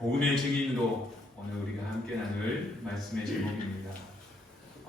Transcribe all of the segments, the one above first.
복음의 증인으로 오늘 우리가 함께 나눌 말씀의 제목입니다.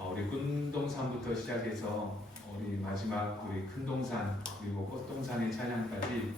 우리 큰동산부터 시작해서 우리 마지막 우리 큰동산 그리고 꽃동산의 찬양까지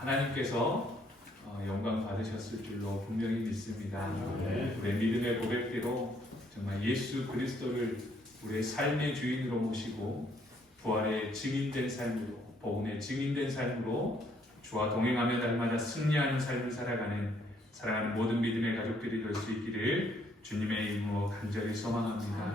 하나님께서 영광 받으셨을 줄로 분명히 믿습니다. 우리의 믿음의 고백대로 정말 예수 그리스도를 우리의 삶의 주인으로 모시고 부활의 증인된 삶으로, 복음의 증인된 삶으로 주와 동행하며 날마다 승리하는 삶을 살아가는 사랑하는 모든 믿음의 가족들이 될 수 있기를 주님의 이름으로 간절히 소망합니다.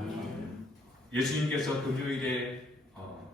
예수님께서 금요일에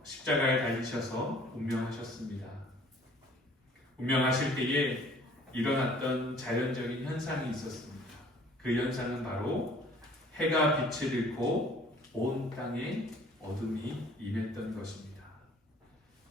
십자가에 달리셔서 운명하셨습니다. 운명하실 때에 일어났던 자연적인 현상이 있었습니다. 그 현상은 바로 해가 빛을 잃고 온 땅에 어둠이 임했던 것입니다.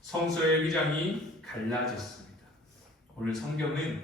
성소의 휘장이 갈라졌습니다. 오늘 성경은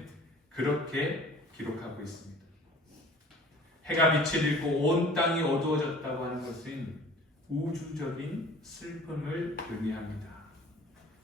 그렇게 기록하고 있습니다. 해가 빛을 잃고 온 땅이 어두워졌다고 하는 것은 우주적인 슬픔을 의미합니다.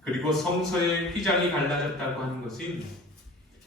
그리고 성소의 휘장이 갈라졌다고 하는 것은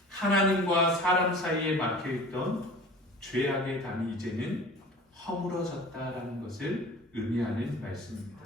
하나님과 사람 사이에 막혀있던 죄악의 담이 이제는 허물어졌다라는 것을 의미하는 말씀입니다.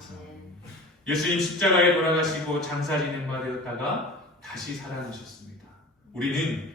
예수님 십자가에 돌아가시고 장사 지낸 바 되었다가 다시 살아나셨습니다. 우리는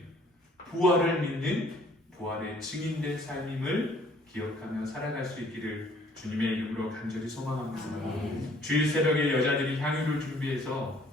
부활을 믿는 부활의 증인된 삶임을 기억하며 살아갈 수 있기를 주님의 이름으로 간절히 소망합니다. 주일 새벽에 여자들이 향유를 준비해서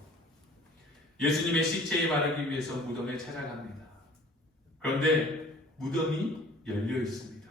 예수님의 시체에 바르기 위해서 무덤에 찾아갑니다. 그런데 무덤이 열려 있습니다.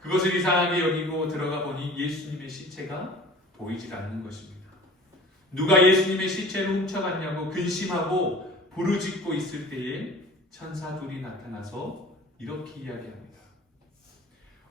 그것을 이상하게 여기고 들어가 보니 예수님의 시체가 보이질 않는 것입니다. 누가 예수님의 시체를 훔쳐갔냐고 근심하고 부르짖고 있을 때에 천사 둘이 나타나서 이렇게 이야기합니다.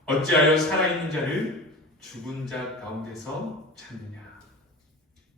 어찌하여 살아있는 자를 죽은 자 가운데서 찾느냐?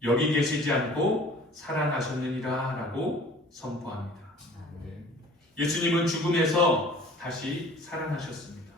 여기 계시지 않고 살아나셨느니라 라고 선포합니다. 예수님은 죽음에서 다시 살아나셨습니다.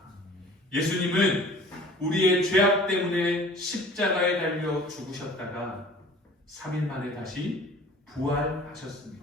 예수님은 우리의 죄악 때문에 십자가에 달려 죽으셨다가 3일 만에 다시 부활하셨습니다.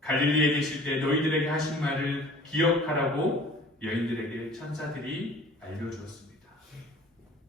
갈릴리에 계실 때 너희들에게 하신 말을 기억하라고 여인들에게 천사들이 알려주었습니다.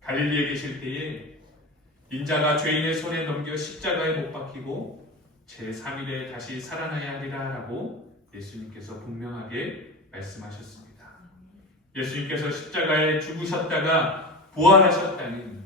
갈릴리에 계실 때에 인자가 죄인의 손에 넘겨 십자가에 못 박히고 제3일에 다시 살아나야 하리라 라고 예수님께서 분명하게 말씀하셨습니다. 예수님께서 십자가에 죽으셨다가 부활하셨다는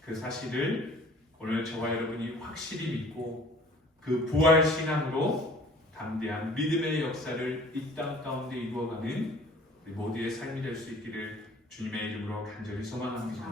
그 사실을 오늘 저와 여러분이 확실히 믿고 그 부활 신앙으로 담대한 믿음의 역사를 이 땅 가운데 이루어가는 우리 모두의 삶이 될 수 있기를 주님의 이름으로 간절히 소망합니다.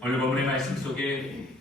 오늘 본문의 말씀 속에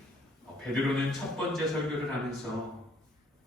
베드로는 첫 번째 설교를 하면서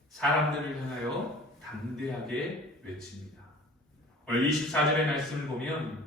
사람들을 향하여 담대하게 외칩니다. 오늘 24절의 말씀을 보면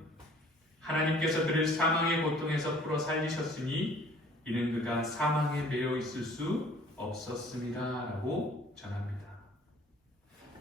하나님께서 그를 사망의 고통에서 풀어 살리셨으니 이는 그가 사망에 매여 있을 수 없었습니다 라고 전합니다.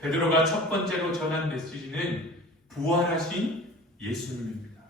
베드로가 첫 번째로 전한 메시지는 부활하신 예수님입니다.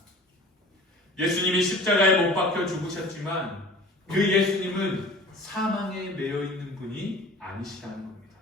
예수님이 십자가에 못 박혀 죽으셨지만 그 예수님은 사망에 매여 있는 분이 아니시라는 겁니다.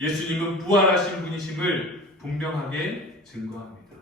예수님은 부활하신 분이심을 분명하게 증거합니다.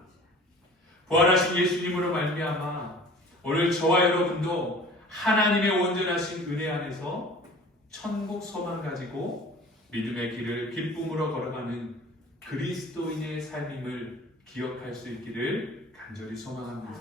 부활하신 예수님으로 말미암아 오늘 저와 여러분도 하나님의 온전하신 은혜 안에서 천국 소망 가지고 믿음의 길을 기쁨으로 걸어가는 그리스도인의 삶임을 기억할 수 있기를 간절히 소망합니다.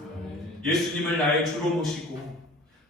예수님을 나의 주로 모시고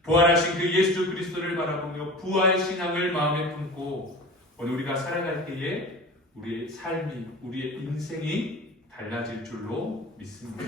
부활하신 그 예수 그리스도를 바라보며 부활 신앙을 마음에 품고 오늘 우리가 살아갈 때에 우리의 삶이, 우리의 인생이 달라질 줄로 믿습니다.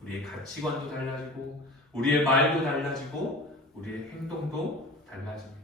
우리의 가치관도 달라지고 우리의 말도 달라지고 우리의 행동도 달라집니다.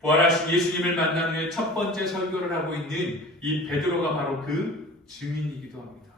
부활하신 예수님을 만난 후에 첫 번째 설교를 하고 있는 이 베드로가 바로 그 증인이기도 합니다.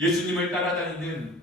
예수님을 따라다니는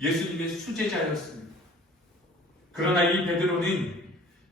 예수님의 수제자였습니다. 그러나 이 베드로는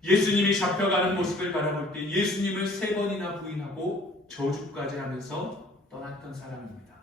예수님이 잡혀가는 모습을 바라볼 때 예수님을 3번이나 부인하고 저주까지 하면서 떠났던 사람입니다.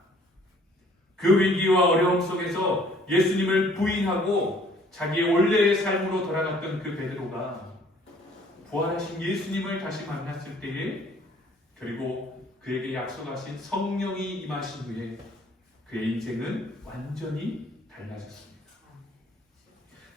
그 위기와 어려움 속에서 예수님을 부인하고 자기의 원래의 삶으로 돌아갔던 그 베드로가 부활하신 예수님을 다시 만났을 때에 그리고 그에게 약속하신 성령이 임하신 후에 그의 인생은 완전히 달라졌습니다.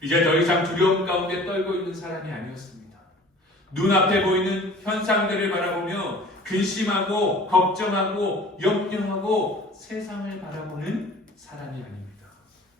이제 더 이상 두려움 가운데 떨고 있는 사람이 아니었습니다. 눈앞에 보이는 현상들을 바라보며 근심하고 걱정하고 염려하고 세상을 바라보는 사람이 아닙니다.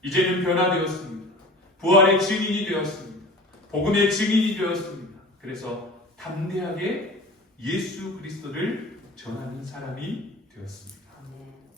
이제는 변화되었습니다. 부활의 증인이 되었습니다. 복음의 증인이 되었습니다. 그래서 담대하게 예수 그리스도를 전하는 사람이 되었습니다.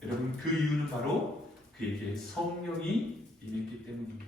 여러분, 그 이유는 바로 그에게 성령이 임했기 때문입니다.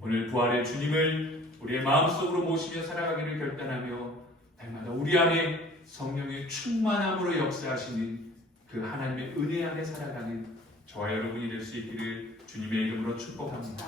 오늘 부활의 주님을 우리의 마음속으로 모시며 살아가기를 결단하며 날마다 우리 안에 성령의 충만함으로 역사하시는 그 하나님의 은혜 안에 살아가는 저와 여러분이 될 수 있기를 주님의 이름으로 축복합니다.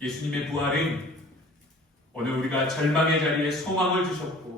예수님의 부활은 오늘 우리가 절망의 자리에 소망을 주셨고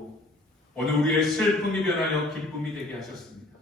오늘 우리의 슬픔이 변하여 기쁨이 되게 하셨습니다.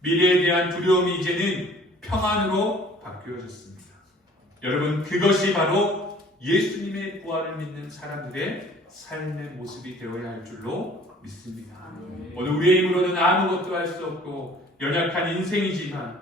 미래에 대한 두려움이 이제는 평안으로 바뀌어졌습니다. 여러분, 그것이 바로 예수님의 부활을 믿는 사람들의 삶의 모습이 되어야 할 줄로 믿습니다. 오늘 우리의 힘으로는 아무것도 할 수 없고 연약한 인생이지만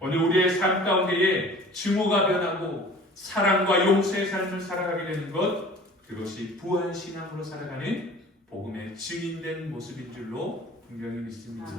오늘 우리의 삶 가운데에 증오가 변하고 사랑과 용서의 삶을 살아가게 되는 것, 그것이 부활신앙으로 살아가는 복음의 증인된 모습인 줄로 분명히 믿습니다.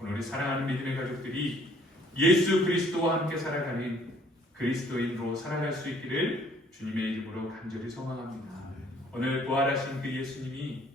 오늘 우리 사랑하는 믿음의 가족들이 예수 그리스도와 함께 살아가는 그리스도인으로 살아갈 수 있기를 주님의 이름으로 간절히 소망합니다. 오늘 부활하신 그 예수님이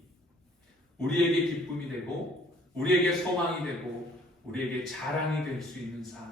우리에게 기쁨이 되고 우리에게 소망이 되고 우리에게 자랑이 될 수 있는 삶,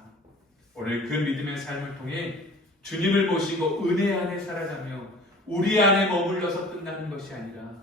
오늘 그 믿음의 삶을 통해 주님을 모시고 은혜 안에 살아가며 우리 안에 머물러서 끝나는 것이 아니라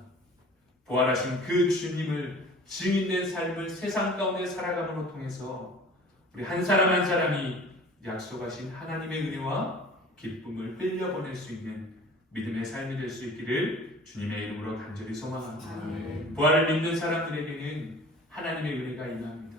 부활하신 그 주님을 증인된 삶을 세상 가운데 살아감으로 통해서 우리 한 사람 한 사람이 약속하신 하나님의 은혜와 기쁨을 흘려보낼 수 있는 믿음의 삶이 될 수 있기를 주님의 이름으로 간절히 소망합니다. 부활을 믿는 사람들에게는 하나님의 은혜가 임합니다.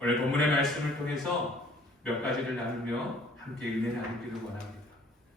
오늘 본문의 말씀을 통해서 몇 가지를 나누며 함께 은혜 나누기를 원합니다.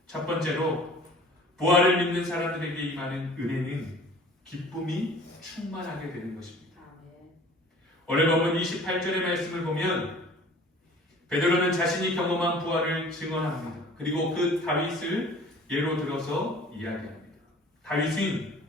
첫 번째로 부활을 믿는 사람들에게 임하는 은혜는 기쁨이 충만하게 되는 것입니다. 오늘 본문 28절의 말씀을 보면 베드로는 자신이 경험한 부활을 증언합니다. 그리고 그 다윗을 예로 들어서 이야기합니다. 다윗은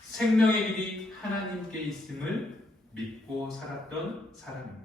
생명의 길이 하나님께 있음을 믿고 살았던 사람입니다.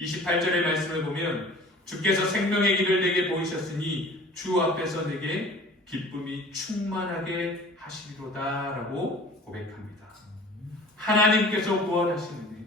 28절의 말씀을 보면 주께서 생명의 길을 내게 보이셨으니 주 앞에서 내게 기쁨이 충만하게 하시리로다 라고 고백합니다. 하나님께서 구원하시는 은혜,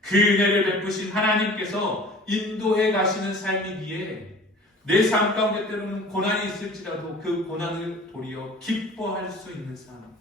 그 은혜를 베푸신 하나님께서 인도해 가시는 삶이기에 내 삶 가운데 때로는 고난이 있을지라도 그 고난을 도리어 기뻐할 수 있는 삶,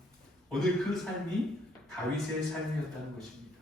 오늘 그 삶이 다윗의 삶이었다는 것입니다.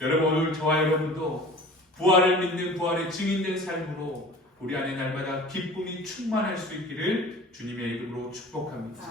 여러분, 오늘 저와 여러분도 부활을 믿는 부활의 증인된 삶으로 우리 안에 날마다 기쁨이 충만할 수 있기를 주님의 이름으로 축복합니다.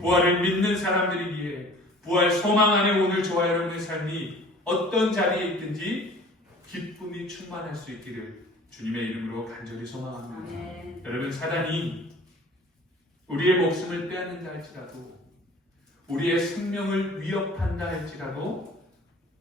부활을 믿는 사람들이기에 부활 소망 안에 오늘 저와 여러분의 삶이 어떤 자리에 있든지 기쁨이 충만할 수 있기를 주님의 이름으로 간절히 소망합니다. 여러분, 사단이 우리의 목숨을 빼앗는다 할지라도 우리의 생명을 위협한다 할지라도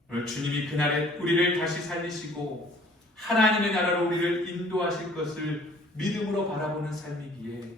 오늘 주님이 그날에 우리를 다시 살리시고 하나님의 나라로 우리를 인도하실 것을 믿음으로 바라보는 삶이기에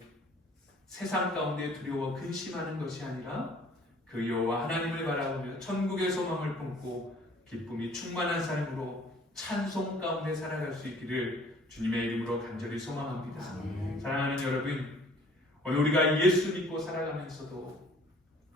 세상 가운데 두려워 근심하는 것이 아니라 그 여호와 하나님을 바라보며 천국의 소망을 품고 기쁨이 충만한 삶으로 찬송 가운데 살아갈 수 있기를 주님의 이름으로 간절히 소망합니다. 사랑하는 여러분, 오늘 우리가 예수 믿고 살아가면서도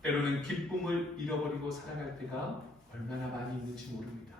때로는 기쁨을 잃어버리고 살아갈 때가 얼마나 많이 있는지 모릅니다.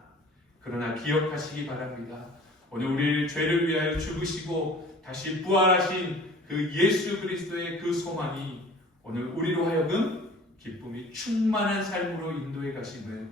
그러나 기억하시기 바랍니다. 오늘 우리 죄를 위하여 죽으시고 다시 부활하신 그 예수 그리스도의 그 소망이 오늘 우리로 하여금 기쁨이 충만한 삶으로 인도해 가심을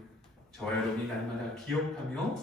저와 여러분이 날마다 기억하며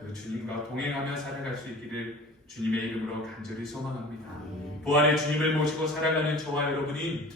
그 주님과 동행하며 살아갈 수 있기를 주님의 이름으로 간절히 소망합니다. 부활의 주님을 모시고 살아가는 저와 여러분이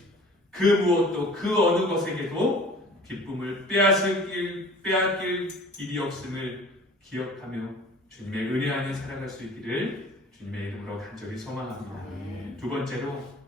그 무엇도 그 어느 것에게도 기쁨을 빼앗길 일이 없음을 기억하며 주님의 은혜 안에 살아갈 수 있기를 주님의 이름으로 간절히 소망합니다. 두 번째로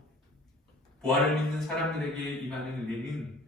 부활을 믿는 사람들에게 임하는 은혜는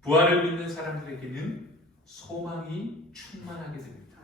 부활을 믿는 사람들에게는 소망이 충만하게 됩니다.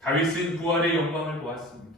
다윗은 부활의 영광을 보았습니다.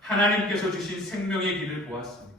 하나님께서 주신 생명의 길을 보았습니다.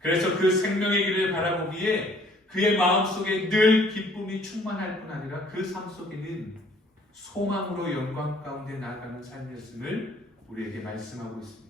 그래서 그 생명의 길을 바라보기에 그의 마음속에 늘 기쁨이 충만할 뿐 아니라 그 삶 속에는 소망으로 영광 가운데 나아가는 삶이었음을 우리에게 말씀하고 있습니다.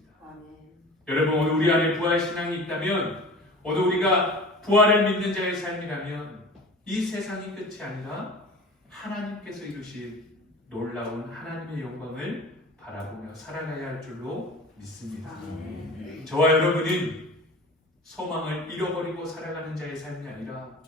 여러분, 오늘 우리 안에 부활 신앙이 있다면, 오늘 우리가 부활을 믿는 자의 삶이라면 이 세상이 끝이 아니라 하나님께서 이루실 놀라운 하나님의 영광을 바라보며 살아가야 할 줄로 믿습니다. 저와 여러분은 소망을 잃어버리고 살아가는 자의 삶이 아니라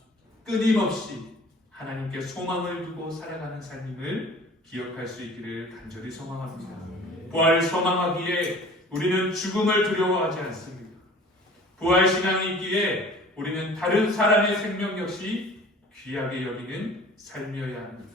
끊임없이 하나님께 소망을 두고 살아가는 삶임을 기억할 수 있기를 간절히 소망합니다. 부활을 소망하기에 우리는 죽음을 두려워하지 않습니다. 부활 신앙이 있기에 우리는 다른 사람의 생명 역시 귀하게 여기는 삶이어야 합니다.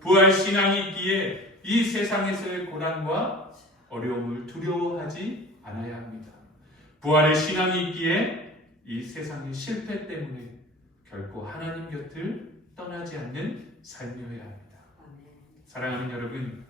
부활 신앙이 있기에 이 세상에서의 고난과 어려움을 두려워하지 않아야 합니다. 부활의 신앙이 있기에 이 세상의 실패 때문에 결코 하나님 곁을 떠나지 않는 삶이어야 합니다. 사랑하는 여러분,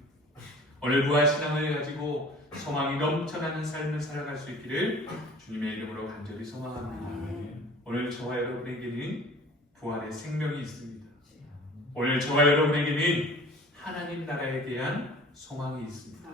오늘 부활 신앙을 가지고 소망이 넘쳐나는 삶을 살아갈 수 있기를 주님의 이름으로 간절히 소망합니다. 오늘 저와 여러분에게는 부활의 생명이 있습니다. 오늘 저와 여러분에게는 하나님 나라에 대한 소망이 있습니다.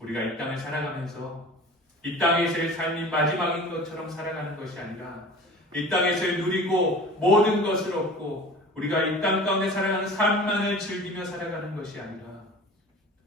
우리가 이 땅을 살아가면서 이 땅에서의 삶이 마지막인 것처럼 살아가는 것이 아니라 이 땅에서의 누리고 모든 것을 얻고 우리가 이 땅 가운데 살아가는 삶만을 즐기며 살아가는 것이 아니라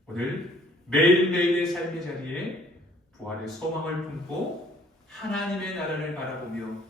오늘 매일매일의 삶의 자리에 부활의 소망을 품고 하나님의 나라를 바라보며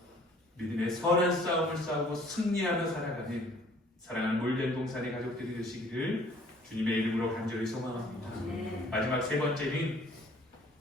믿음의 선한 싸움을 싸우고 승리하며 살아가는 사랑하는 몰된 동산의 가족들이 되시기를 주님의 이름으로 간절히 소망합니다. 마지막 세 번째는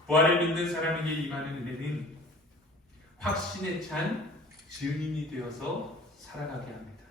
부활을 믿는 사람에게 임하는 은혜는 확신에 찬 증인이 되어서 살아가게 합니다.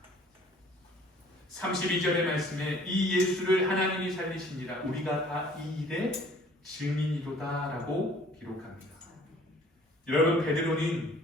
32절의 말씀에 이 예수를 하나님이 살리시니라 우리가 다 이 일의 증인이로다 라고 기록합니다. 여러분, 베드로는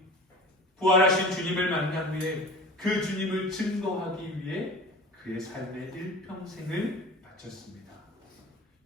부활하신 주님을 만난 후에 그 주님을 증거하기 위해 그의 삶의 일평생을 바쳤습니다.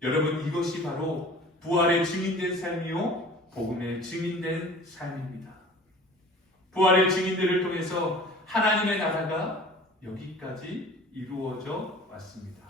여러분, 이것이 바로 부활의 증인된 삶이요 복음의 증인된 삶입니다. 부활의 증인들을 통해서 하나님의 나라가 여기까지 이루어져 왔습니다.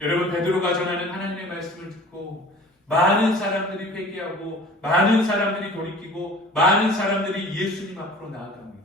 여러분, 베드로가 전하는 하나님의 말씀을 듣고 많은 사람들이 회개하고 많은 사람들이 돌이키고 많은 사람들이 예수님 앞으로 나아갑니다.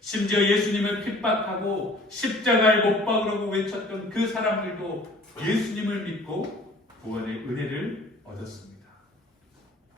심지어 예수님을 핍박하고 십자가에 못 박으라고 외쳤던 그 사람들도 예수님을 믿고 구원의 은혜를 얻었습니다.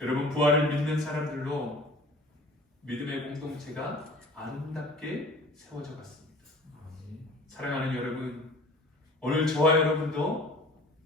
여러분, 부활을 믿는 사람들로 믿음의 공동체가 아름답게 세워져 갔습니다. 사랑하는 여러분, 오늘 저와 여러분도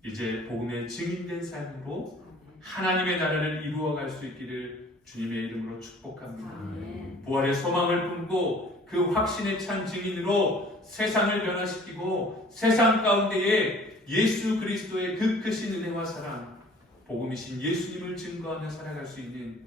이제 복음의 증인된 삶으로 하나님의 나라를 이루어갈 수 있기를 주님의 이름으로 축복합니다. 부활의 소망을 품고 그 확신에 찬 증인으로 세상을 변화시키고 세상 가운데에 예수 그리스도의 그 크신 은혜와 사랑, 복음이신 예수님을 증거하며 살아갈 수 있는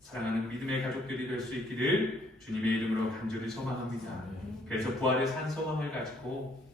사랑하는 믿음의 가족들이 될 수 있기를 주님의 이름으로 간절히 소망합니다. 그래서 부활의 산 소망을 가지고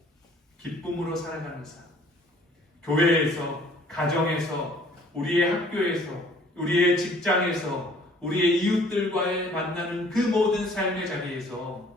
기쁨으로 살아가는 삶, 교회에서, 가정에서, 우리의 학교에서, 우리의 직장에서, 우리의 이웃들과의 만나는 그 모든 삶의 자리에서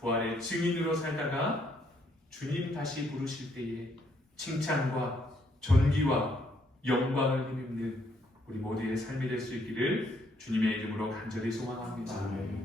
부활의 증인으로 살다가 주님 다시 부르실 때에 칭찬과 존귀와 영광을 힘입는 우리 모두의 삶이 될 수 있기를 주님의 이름으로 간절히 소망합니다.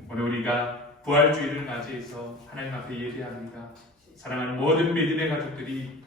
오늘 우리가 부활주의를 맞이해서 하나님 앞에 예배합니다. 사랑하는 모든 믿음의 가족들이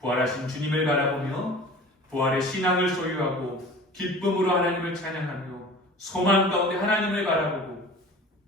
부활하신 주님을 바라보며 부활의 신앙을 소유하고 기쁨으로 하나님을 찬양하며 소망 가운데 하나님을 바라보고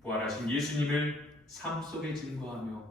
부활하신 예수님을 삶 속에 증거하며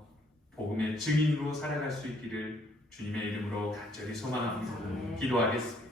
복음의 증인으로 살아갈 수 있기를 주님의 이름으로 간절히 소망합니다. 기도하겠습니다.